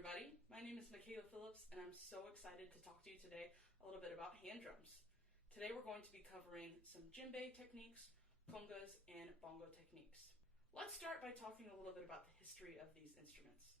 everybody. My name is McKayla Phillips, and I'm so excited to talk to you today a little bit about hand drums. Today we're going to be covering some djembe techniques, congas, and bongo techniques. Let's start by talking a little bit about the history of these instruments.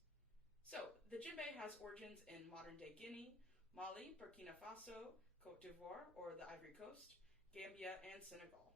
So, the djembe has origins in modern-day Guinea, Mali, Burkina Faso, Côte d'Ivoire, or the Ivory Coast, Gambia, and Senegal.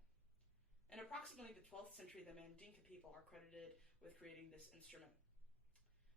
In approximately the 12th century, the Mandinka people are credited with creating this instrument.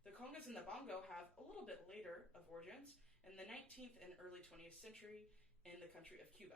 The congas and the bongo have a little bit later of origins in the 19th and early 20th century in the country of Cuba.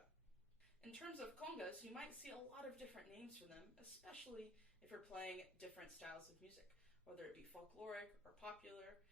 In terms of congas, you might see a lot of different names for them, especially if you're playing different styles of music, whether it be folkloric or popular.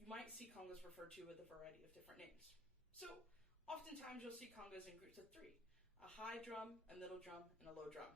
You might see congas referred to with a variety of different names. So, oftentimes you'll see congas in groups of three: a high drum, a middle drum, and a low drum.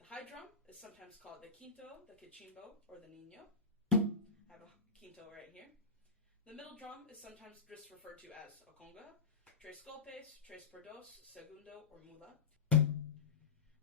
The high drum is sometimes called the quinto, the cachimbo, or the niño. I have a quinto right here. The middle drum is sometimes just referred to as a conga, tres golpes, tres por dos, segundo, or muda.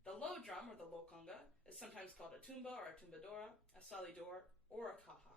The low drum, or the low conga, is sometimes called a tumba or a tumbadora, a salidor, or a caja.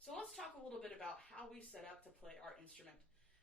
So let's talk a little bit about how we set up to play our instrument.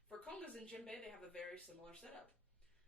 For congas and djembe, they have a very similar setup.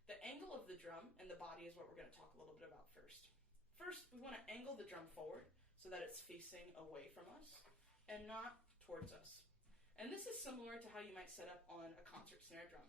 The angle of the drum and the body is what we're going to talk a little bit about first. First, we want to angle the drum forward so that it's facing away from us and not towards us. And this is similar to how you might set up on a concert snare drum.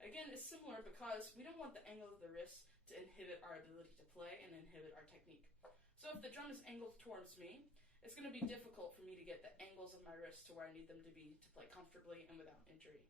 Again, it's similar because we don't want the angle of the wrist to inhibit our ability to play and inhibit our technique. So if the drum is angled towards me, it's going to be difficult for me to get the angles of my wrists to where I need them to be to play comfortably and without injury.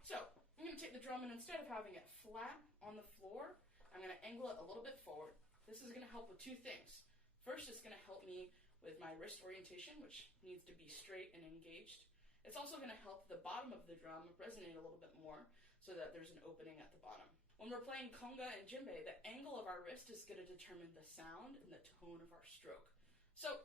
So, I'm going to take the drum, and instead of having it flat on the floor, I'm going to angle it a little bit forward. This is going to help with two things. First, it's going to help me with my wrist orientation, which needs to be straight and engaged. It's also going to help the bottom of the drum resonate a little bit more so that there's an opening at the bottom. When we're playing conga and djembe, the angle of our wrist is going to determine the sound and the tone of our stroke. So,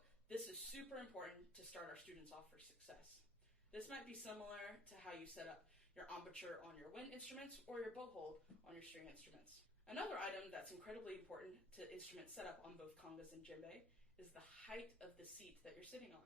this is super important to start our students off for success. This might be similar to how you set up your embouchure on your wind instruments or your bow hold on your string instruments. Another item that's incredibly important to instrument setup on both congas and djembe is the height of the seat that you're sitting on.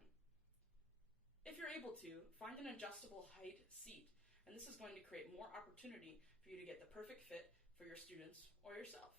If you're able to, find an adjustable height seat, and this is going to create more opportunity for you to get the perfect fit for your students or yourself.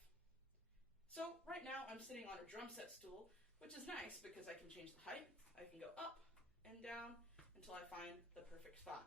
So right now I'm sitting on a drum set stool, which is nice because I can change the height. I can go up and down until I find the perfect spot.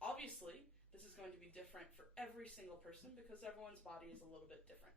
Obviously, this is going to be different for every single person because everyone's body is a little bit different.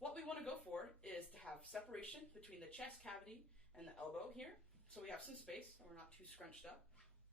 What we want to go for is to have separation between the chest cavity and the elbow here, so we have some space and we're not too scrunched up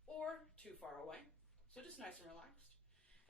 or too far away, so just nice and relaxed.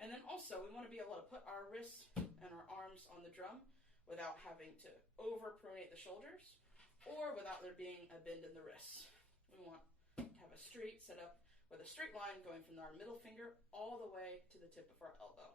And then also, we want to be able to put our wrists and our arms on the drum without having to over-pronate the shoulders or without there being a bend in the wrists. We want to have a straight setup with a straight line going from our middle finger all the way to the tip of our elbow.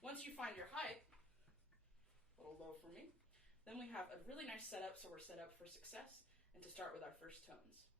Once you find your height, a little low for me, then we have a really nice setup, so we're set up for success and to start with our first tones.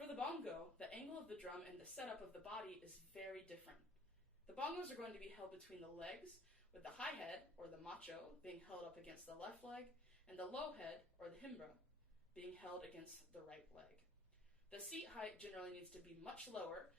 For the bongo, the angle of the drum and the setup of the body is very different. The bongos are going to be held between the legs, with the high head, or the macho, being held up against the left leg, and the low head, or the himbra, being held against the right leg. The seat height generally needs to be much lower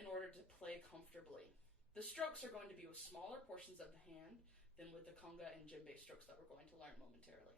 in order to play comfortably. The strokes are going to be with smaller portions of the hand than with the conga and djembe strokes that we're going to learn momentarily.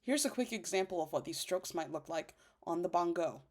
Here's a quick example of what these strokes might look like on the bongo.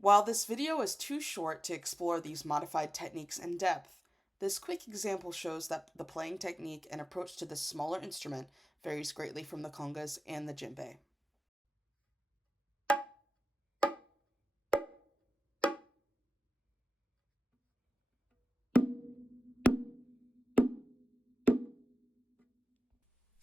While this video is too short to explore these modified techniques in depth, this quick example shows that the playing technique and approach to this smaller instrument varies greatly from the congas and the djembe.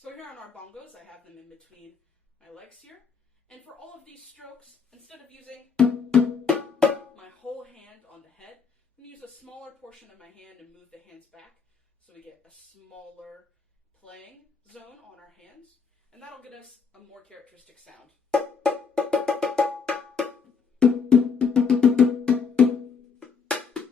So here on our bongos, I have them in between my legs here. And for all of these strokes, instead of using my whole hand on the head, I'm going to use a smaller portion of my hand and move the hands back so we get a smaller playing zone on our hands. And that'll get us a more characteristic sound.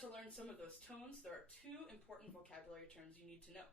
To learn some of those tones, there are two important vocabulary terms you need to know.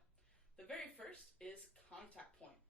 The very first is contact point.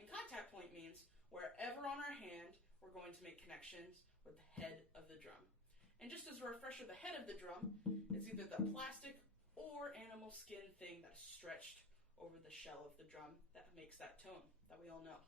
And contact point means wherever on our hand, we're going to make connections with the head of the drum. And just as a refresher, the head of the drum is either the plastic or animal skin thing that's stretched over the shell of the drum that makes that tone that we all know.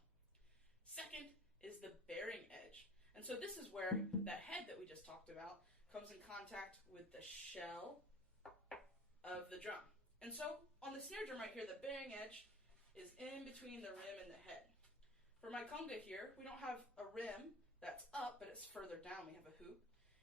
Second is the bearing edge. And so this is where that head that we just talked about comes in contact with the shell of the drum. And so on the snare drum right here, the bearing edge is in between the rim and the head. For my conga here, we don't have a rim that's up, but it's further down. We have a hoop,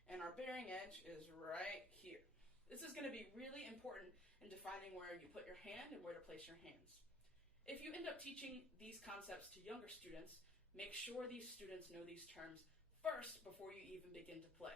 and our bearing edge is right here. This is going to be really important in defining where you put your hand and where to place your hands. If you end up teaching these concepts to younger students, make sure these students know these terms first before you even begin to play.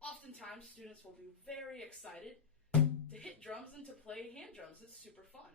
Oftentimes, students will be very excited to hit drums and to play hand drums. It's super fun.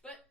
But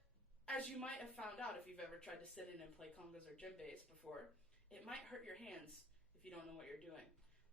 as you might have found out if you've ever tried to sit in and play congas or djembes before, it might hurt your hands if you don't know what you're doing.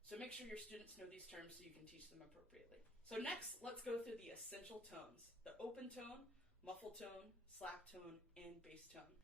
So make sure your students know these terms so you can teach them appropriately. So next, let's go through the essential tones: the open tone, muffled tone, slap tone, and bass tone.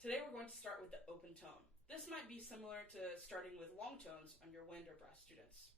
Today we're going to start with the open tone. This might be similar to starting with long tones on your wind or brass students.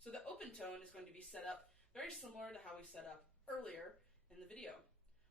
So the open tone is going to be set up very similar to how we set up earlier in the video.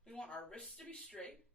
We want our wrists to be straight,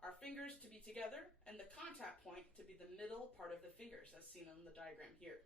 our fingers to be together, and the contact point to be the middle part of the fingers, as seen on the diagram here.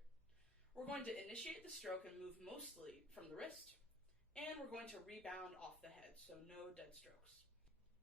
We're going to initiate the stroke and move mostly from the wrist, and we're going to rebound off the head, so no dead strokes.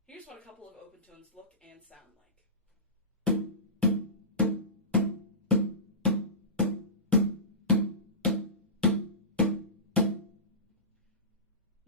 Here's what a couple of open tones look and sound like.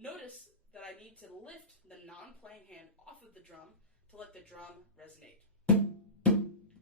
Notice that I need to lift the non-playing hand off of the drum to let the drum resonate.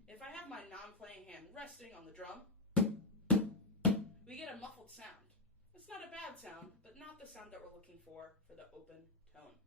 If I have my non-playing hand resting on the drum, we get a muffled sound. It's not a bad sound, but not the sound that we're looking for the open tone.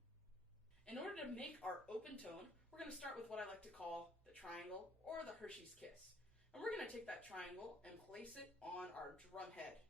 In order to make our open tone, we're going to start with what I like to call the triangle or the Hershey's kiss. And we're going to take that triangle and place it on our drum head,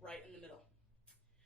right in the middle.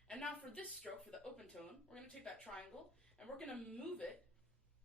And now for this stroke, for the open tone, we're going to take that triangle and we're going to move it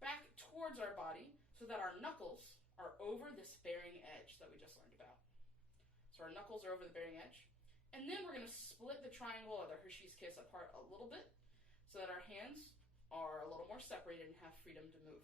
back towards our body so that our knuckles are over this bearing edge that we just learned about. So our knuckles are over the bearing edge. And then we're going to split the triangle or the Hershey's kiss apart a little bit so that our hands are a little more separated and have freedom to move.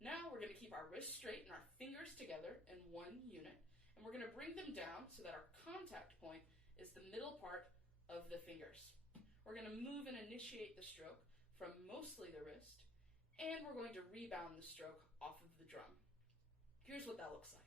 Now we're going to keep our wrists straight and our fingers together in one unit, and we're going to bring them down so that our contact point is the middle part of the fingers. We're going to move and initiate the stroke from mostly the wrist, and we're going to rebound the stroke off of the drum. Here's what that looks like.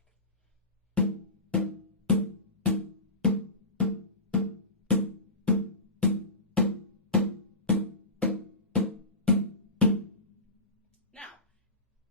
Now,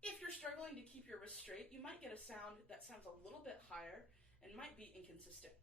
if you're struggling to keep your wrist straight, you might get a sound that sounds a little bit higher and might be inconsistent.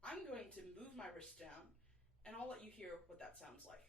I'm going to move my wrist down, and I'll let you hear what that sounds like.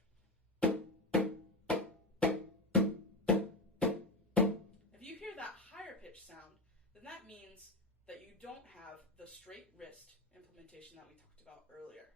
If you hear that higher pitch sound, then that means that you don't have the straight wrist implementation that we talked about earlier.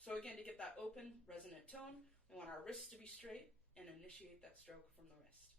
So again, to get that open, resonant tone, we want our wrists to be straight and initiate that stroke from the wrist.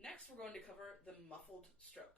Next, we're going to cover the muffled stroke.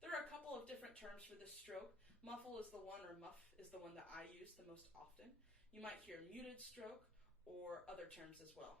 There are a couple of different terms for this stroke. Muffle is the one, or muff is the one that I use the most often. You might hear muted stroke or other terms as well.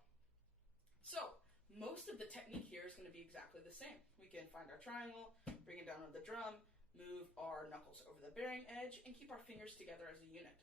So, most of the technique here is going to be exactly the same. We can find our triangle, bring it down on the drum, move our knuckles over the bearing edge, and keep our fingers together as a unit.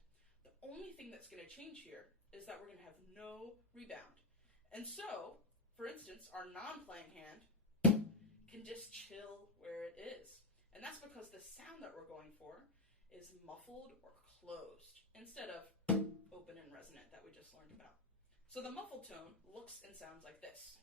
The only thing that's going to change here is that we're going to have no rebound. And so, for instance, our non-playing hand can just chill where it is. And that's because the sound that we're going for is muffled or closed instead of open and resonant that we just learned about. So the muffled tone looks and sounds like this.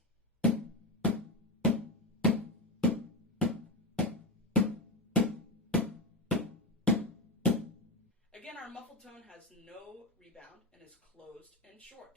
Again, our muffled tone has no rebound and is closed and short.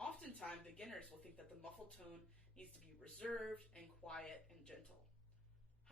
Oftentimes, beginners will think that the muffled tone needs to be reserved and quiet and gentle.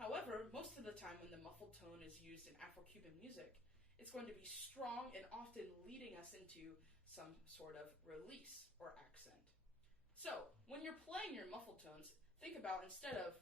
However, most of the time when the muffled tone is used in Afro-Cuban music, it's going to be strong and often leading us into some sort of release or accent. So, when you're playing your muffled tones, think about, instead of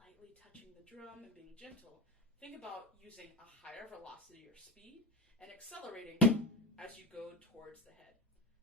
lightly touching the drum and being gentle, think about using a higher velocity or speed and accelerating as you go towards the head.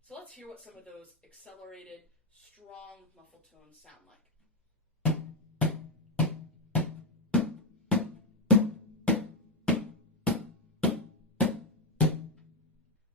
So let's hear what some of those accelerated, strong muffled tones sound like.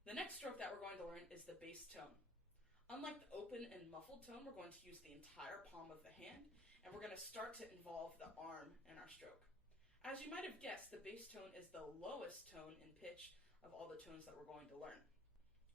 The next stroke that we're going to learn is the bass tone. Unlike the open and muffled tone, we're going to use the entire palm of the hand, and we're going to start to involve the arm in our stroke. As you might have guessed, the bass tone is the lowest tone in pitch of all the tones that we're going to learn.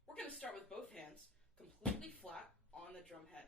We're going to start with both hands completely flat on the drum head.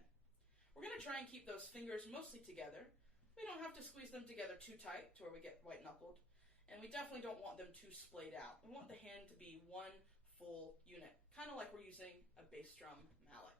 We're going to try and keep those fingers mostly together. We don't have to squeeze them together too tight to where we get white-knuckled, and we definitely don't want them too splayed out. We want the hand to be one full unit, kind of like we're using a bass drum mallet.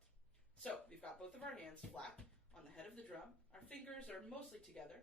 So we've got both of our hands flat on the head of the drum. Our fingers are mostly together,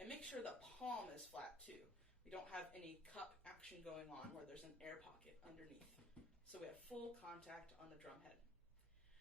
and make sure the palm is flat too. We don't have any cup action going on where there's an air pocket underneath. So we have full contact on the drum head.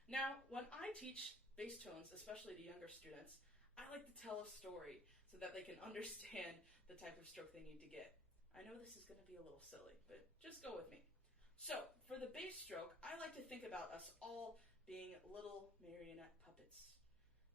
Now, when I teach bass tones, especially to younger students, I like to tell a story so that they can understand the type of stroke they need to get. I know this is going to be a little silly, but just go with me. So, for the bass stroke, I like to think about us all being little marionette puppets.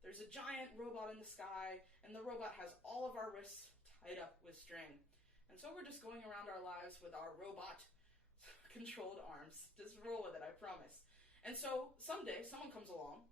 There's a giant robot in the sky, and the robot has all of our wrists tied up with string. And so we're just going around our lives with our robot-controlled arms. Just roll with it, I promise. And so, someday, someone comes along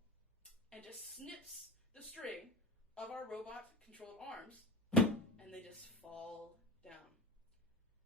and just snips the string of our robot-controlled arms, and they just fall down.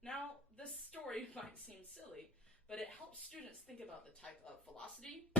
Now, this story might seem silly, but it helps students think about the type of velocity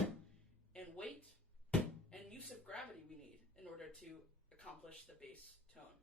and weight and use of gravity we need in order to accomplish the bass tone.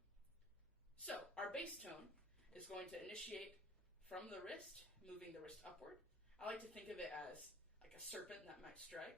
So, our bass tone is going to initiate from the wrist, moving the wrist upward. I like to think of it as like a serpent that might strike,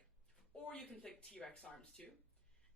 or you can think T-Rex arms too.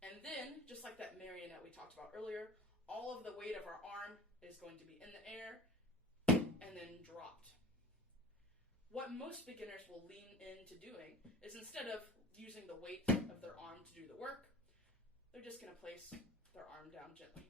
And then, just like that marionette we talked about earlier, all of the weight of our arm is going to be in the air and then dropped. What most beginners will lean into doing is instead of using the weight of their arm to do the work, they're just going to place their arm down gently.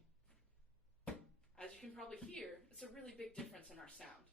As you can probably hear, it's a really big difference in our sound.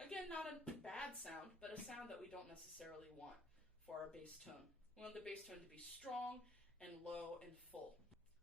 Again, not a bad sound, but a sound that we don't necessarily want for our bass tone. We want the bass tone to be strong and low and full.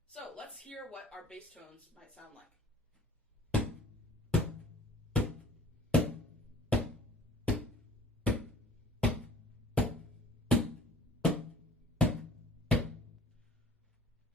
So let's hear what our bass tones might sound like.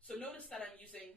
So notice that I'm using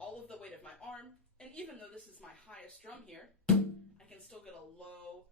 all of the weight of my arm, and even though this is my highest drum here, I can still get a low,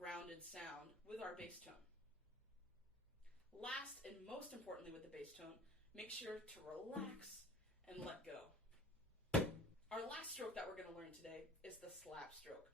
grounded sound with our bass tone. Last and most importantly with the bass tone, make sure to relax and let go. Our last stroke that we're going to learn today is the slab stroke.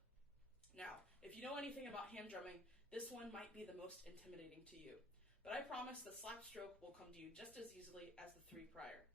Now, if you know anything about hand drumming, this one might be the most intimidating to you. But I promise the slap stroke will come to you just as easily as the three prior.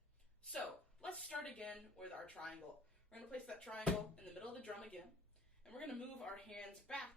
So, let's start again with our triangle. We're going to place that triangle in the middle of the drum again, and we're going to move our hands back.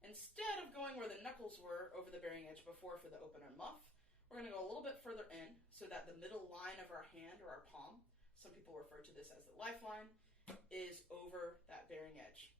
Instead of going where the knuckles were over the bearing edge before for the open and muff, we're going to go a little bit further in so that the middle line of our hand or our palm, some people refer to this as the lifeline, is over that bearing edge.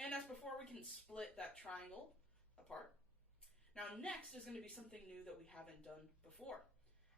And as before, we can split that triangle apart. Now next is going to be something new that we haven't done before.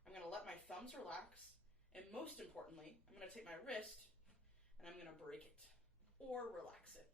I'm going to let my thumbs relax, and most importantly, I'm going to take my wrist and I'm going to break it or relax it.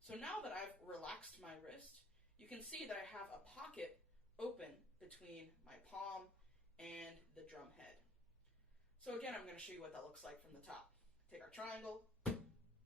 So now that I've relaxed my wrist, you can see that I have a pocket open between my palm and the drum head. So again, I'm going to show you what that looks like from the top. Take our triangle,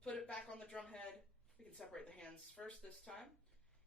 put it back on the drum head. We can separate the hands first this time,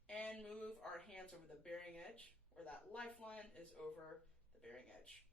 and move our hands over the bearing edge, where that lifeline is over the bearing edge.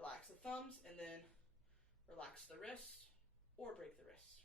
Relax the thumbs, and then relax the wrist, or break the wrist.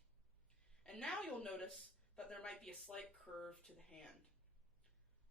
And now you'll notice that there might be a slight curve to the hand.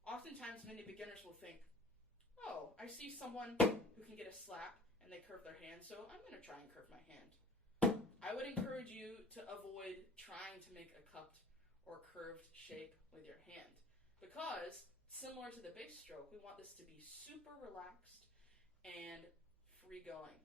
Oftentimes, many beginners will think, oh, I see someone who can get a slap, and they curve their hand, so I'm going to try and curve my hand. I would encourage you to avoid trying to make a cupped or curved shape with your hand. Because, similar to the bass stroke, we want this to be super relaxed and free going.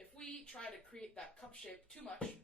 If we try to create that cup shape too much,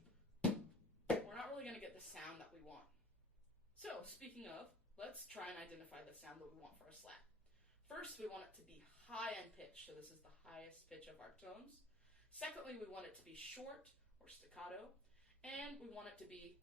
we're not really going to get the sound that we want. So, speaking of, let's try and identify the sound that we want for a slap. First, we want it to be high in pitch, so this is the highest pitch of our tones. Secondly, we want it to be short or staccato, and we want it to be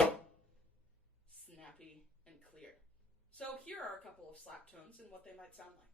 snappy and clear. So here are a couple of slap tones and what they might sound like.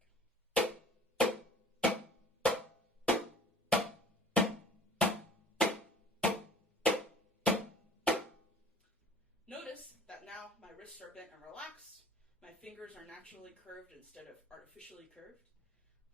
Notice that now my wrists are bent and relaxed. My fingers are naturally curved instead of artificially curved.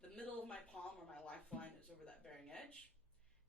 The middle of my palm or my lifeline is over that bearing edge.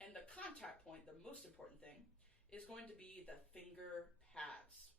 And the contact point, the most important thing, is going to be the finger pads.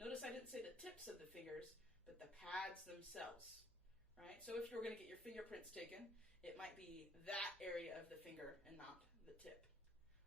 Notice I didn't say the tips of the fingers, but the pads themselves. Right? So if you were going to get your fingerprints taken, it might be that area of the finger and not the tip.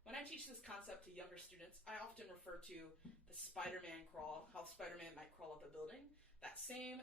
When I teach this concept to younger students, I often refer to the Spider-Man crawl, how Spider-Man might crawl up a building. That same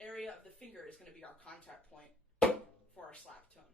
area of the finger is going to be our contact point for our slap tone.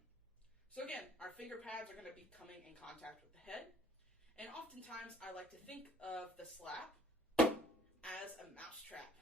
So again, our finger pads are going to be coming in contact with the head. And oftentimes, I like to think of the slap as a mousetrap.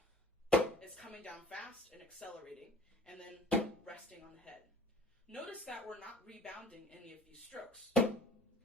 It's coming down fast and accelerating, and then resting on the head. Notice that we're not rebounding any of these strokes.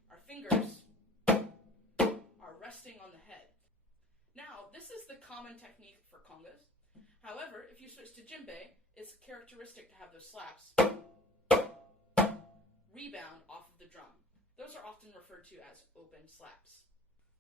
Our fingers are resting on the head. Now, this is the common technique for congas. However, if you switch to djembe, it's characteristic to have those slaps rebound off of the drum. Those are often referred to as open slaps.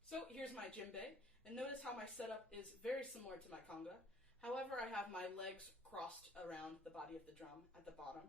So here's my djembe, and notice how my setup is very similar to my conga. However, I have my legs crossed around the body of the drum at the bottom.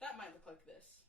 That might look like this.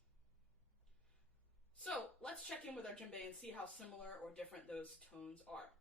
So let's check in with our djembe and see how similar or different those tones are.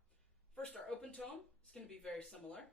First, our open tone is going to be very similar.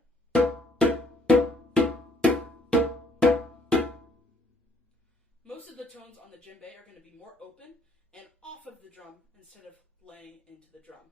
Most of the tones on the djembe are going to be more open and off of the drum instead of laying into the drum.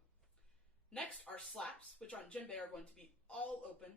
Next, our slaps, which on djembe are going to be all open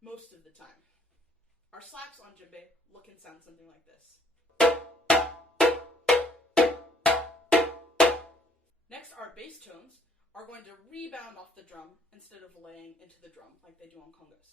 most of the time. Our slaps on djembe look and sound something like this. Next, our bass tones are going to rebound off the drum instead of laying into the drum like they do on congas.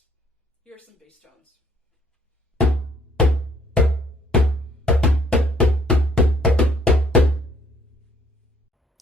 Here are some bass tones.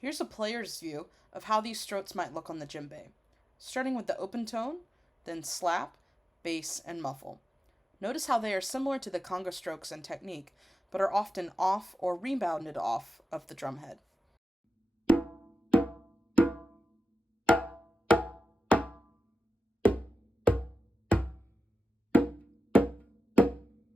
Here's a player's view of how these strokes might look on the djembe, starting with the open tone, then slap, bass, and muffle. Notice how they are similar to the conga strokes and technique, but are often off or rebounded off of the drum head.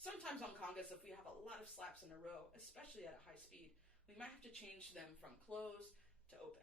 Sometimes on congas, if we have a lot of slaps in a row, especially at a high speed, we might have to change them from close to open.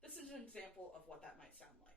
This is an example of what that might sound like.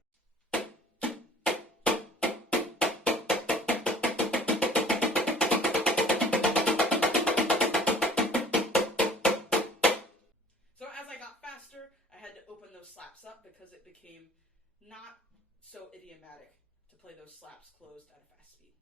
So as I got faster, I had to open those slaps up because it became not so idiomatic to play those slaps closed at a fast speed.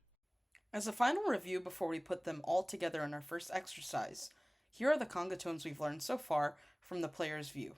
As a final review before we put them all together in our first exercise, here are the conga tones we've learned so far from the player's view,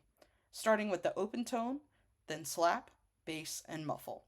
starting with the open tone, then slap, bass, and muffle.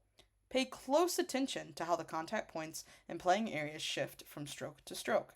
Pay close attention to how the contact points and playing areas shift from stroke to stroke.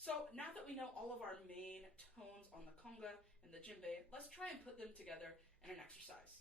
So now that we know all of our main tones on the conga and the djembe, let's try and put them together in an exercise.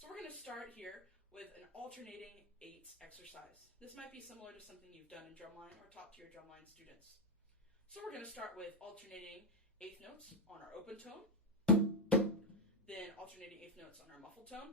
So we're going to start here with an alternating eights exercise. This might be similar to something you've done in drumline or taught to your drumline students. So we're going to start with alternating eighth notes on our open tone, then alternating eighth notes on our muffled tone,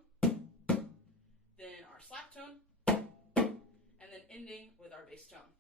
then our slap tone, and then ending with our bass tone.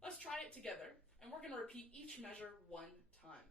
Let's try it together, and we're going to repeat each measure one time.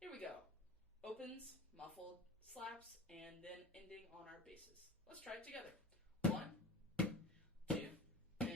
Here we go. Opens, muffled, slaps, and then ending on our basses. Let's try it together. 1, 2, and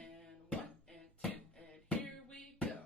1, and 2, and here we go.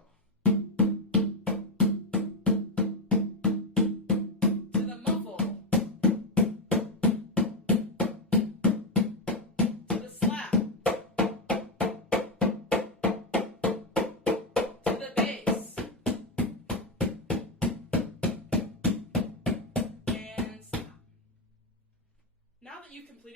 To the muffle.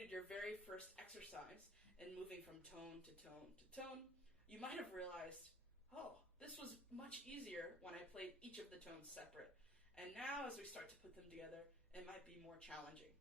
completed your very first exercise in moving from tone to tone to tone, you might have realized, oh, this was much easier when I played each of the tones separate. And now as we start to put them together, it might be more challenging.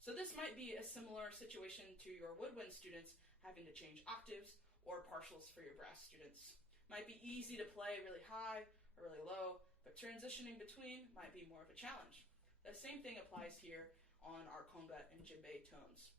So this might be a similar situation to your woodwind students having to change octaves or partials for your brass students. Might be easy to play really high or really low, but transitioning between might be more of a challenge. The same thing applies here on our conga and djembe tones.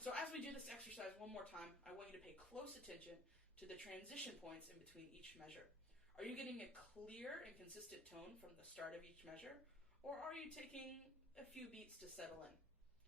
So as we do this exercise one more time, I want you to pay close attention to the transition points in between each measure. Are you getting a clear and consistent tone from the start of each measure, or are you taking a few beats to settle in?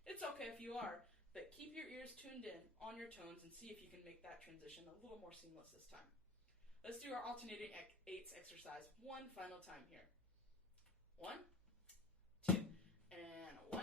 It's okay if you are, but keep your ears tuned in on your tones and see if you can make that transition a little more seamless this time. Let's do our alternating eights exercise one final time here. 1, 2, and 1,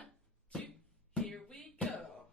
2. Here we go.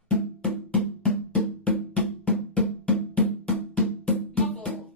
Muffled.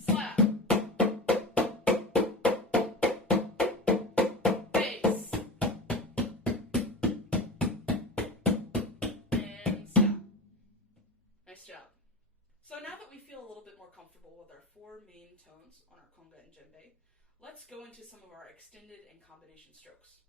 Slab. Bass. And stop. Nice job. So now that we feel a little bit more comfortable with our 4 main tones on our conga and djembe, let's go into some of our extended and combination strokes.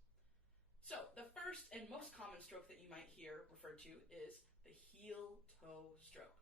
So the first and most common stroke that you might hear referred to is the heel-toe stroke.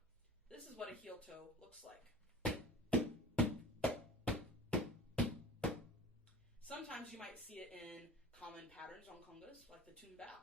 This is what a heel toe looks like. Sometimes you might see it in common patterns on congas, like the tune bow.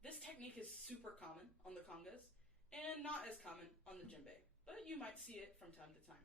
This technique is super common on the congas and not as common on the djembe, but you might see it from time to time.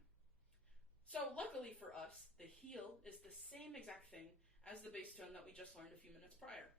So luckily for us, the heel is the same exact thing as the bass tone that we just learned a few minutes prior.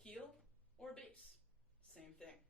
Heel or bass, same thing.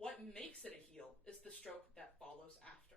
What makes it a heel is the stroke that follows after.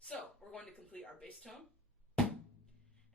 So we're going to complete our bass tone,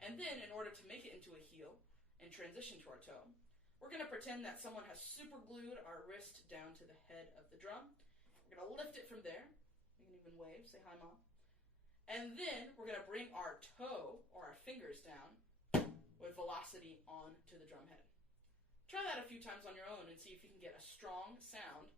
and then in order to make it into a heel and transition to our toe, we're going to pretend that someone has super glued our wrist down to the head of the drum. We're going to lift it from there. You can even wave, say hi, Mom. And then we're going to bring our toe or our fingers down with velocity onto the drum head. Try that a few times on your own and see if you can get a strong sound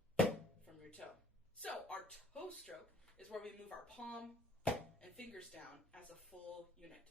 from your toe. So our toe stroke is where we move our palm and fingers down as a full unit.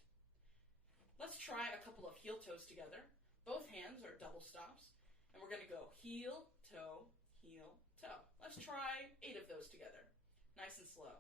Let's try a couple of heel toes together. Both hands are double stops, and we're going to go heel, toe, heel, toe. Let's try 8 of those together. Nice and slow.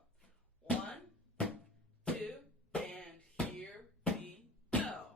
1, 2, and here we go.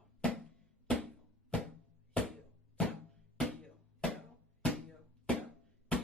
Heel, toe, heel, toe, heel, toe,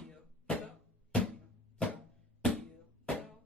heel, toe, heel, toe.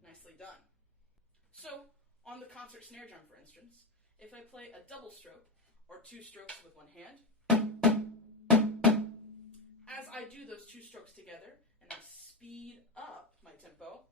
Nicely done. So, on the concert snare drum, for instance, if I play a double stroke, or 2 strokes with one hand, as I do those 2 strokes together, and I speed up my tempo,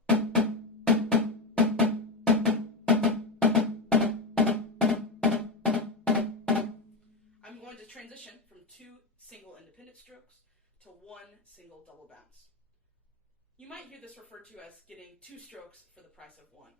I'm going to transition from 2 single independent strokes to 1 single double bounce. You might hear this referred to as getting 2 strokes for the price of 1.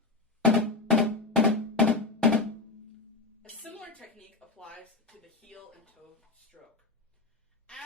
A similar technique applies to the heel and toe stroke.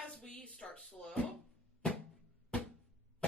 As we start slow,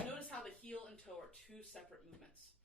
notice how the heel and toe are 2 separate movements.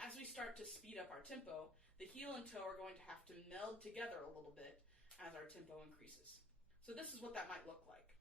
As we start to speed up our tempo, the heel and toe are going to have to meld together a little bit as our tempo increases. So this is what that might look like.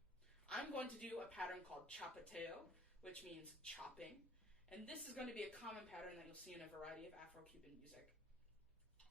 I'm going to do a pattern called chapateo, which means chopping, and this is going to be a common pattern that you'll see in a variety of Afro-Cuban music.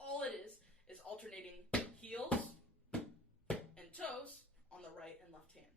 All it is alternating heels and toes on the right and left hand.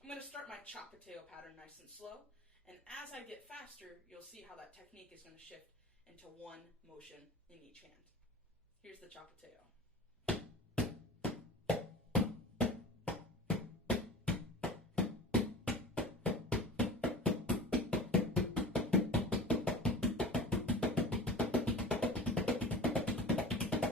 I'm going to start my chapateo pattern nice and slow, and as I get faster, you'll see how that technique is going to shift into 1 motion in each hand. Here's the chapateo.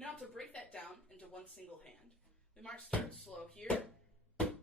Now to break that single hand. We might start slow here. And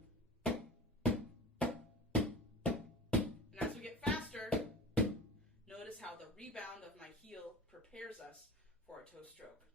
as we get faster, notice how the rebound of my heel prepares us for a toe stroke.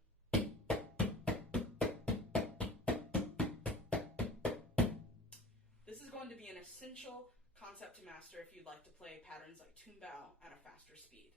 This is going to be an essential concept to master if you'd like to play patterns like tumbao at a faster speed.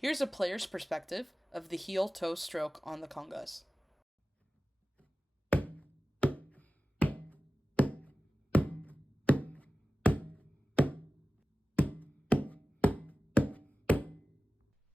Here's a player's perspective of the heel-toe stroke on the congas.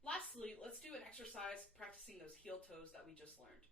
Lastly, let's do an exercise practicing those heel toes that we just learned.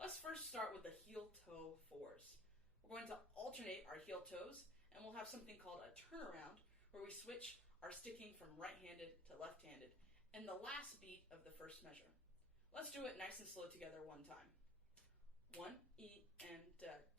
Let's first start with the heel toe fours. We're going to alternate our heel toes, and we'll have something called a turnaround, where we switch our sticking from right-handed to left-handed in the last beat of the first measure. Let's do it nice and slow together one time. 1, E, and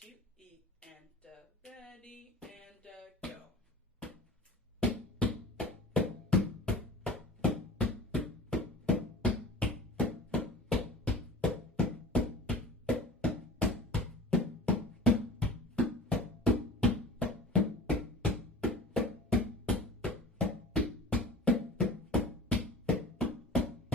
2, E, and ready, and go.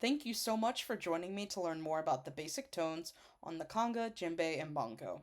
Thank you so much for joining me to learn more about the basic tones on the conga, djembe, and bongo.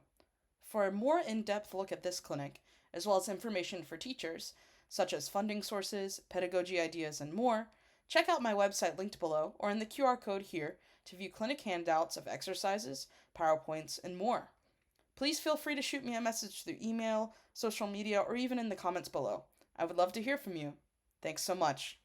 For a more in-depth look at this clinic, as well as information for teachers, such as funding sources, pedagogy ideas, and more, check out my website linked below or in the QR code here to view clinic handouts of exercises, PowerPoints, and more. Please feel free to shoot me a message through email, social media, or even in the comments below. I would love to hear from you. Thanks so much.